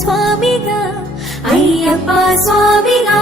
స్వామిగా అయ్యప్ప స్వామిగా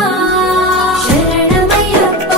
శరణమయ్యప్ప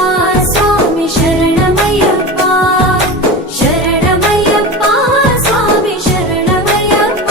స్వామి శరణమయ్యప్ప శరణమయ్యప్ప స్వామి శరణమయ్యప్ప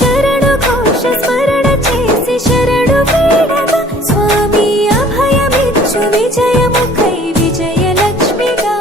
శరణు ఘోష స్మరణ చేసి శరణు వేడగా స్వామి అభయమిచ్చు విజయముఖై విజయలక్ష్మిగా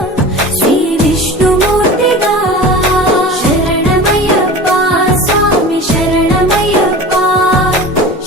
శ్రీ విష్ణుమూర్తిగా శరణమయ్యప్ప స్వామి శరణమయ్యప్ప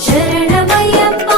శరణమయ్యప్ప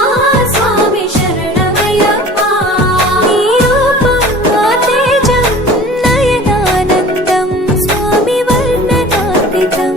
స్వామి శరణమయ్యప్ప నీ రూపం తేజం నయనానందం స్వామి వర్ణనాతీతం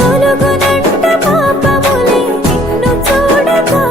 తొలగునంట పాపములే నిన్ను చూడగా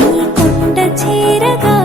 నీ కొండ చేరగా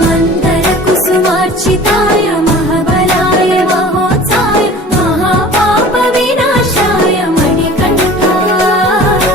మందర కుసుమార్చితాయ మహాబలాయ మహోత్సాయ మహాపాప వినాశాయ మణికంఠాయ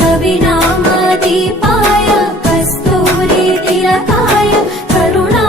కవినామదీపాయ కస్తూరి తిలకాయ కరుణా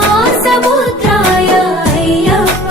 సముద్రాయ అయ్యప్ప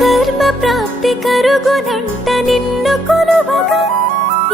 కర్మ ప్రాప్తి కరుగునంట నిన్ను కొలువగా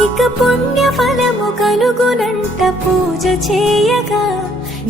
ఇక పుణ్య ఫలము కలుగునంట పూజ చేయగా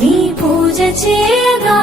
నీ పూజ చేయగా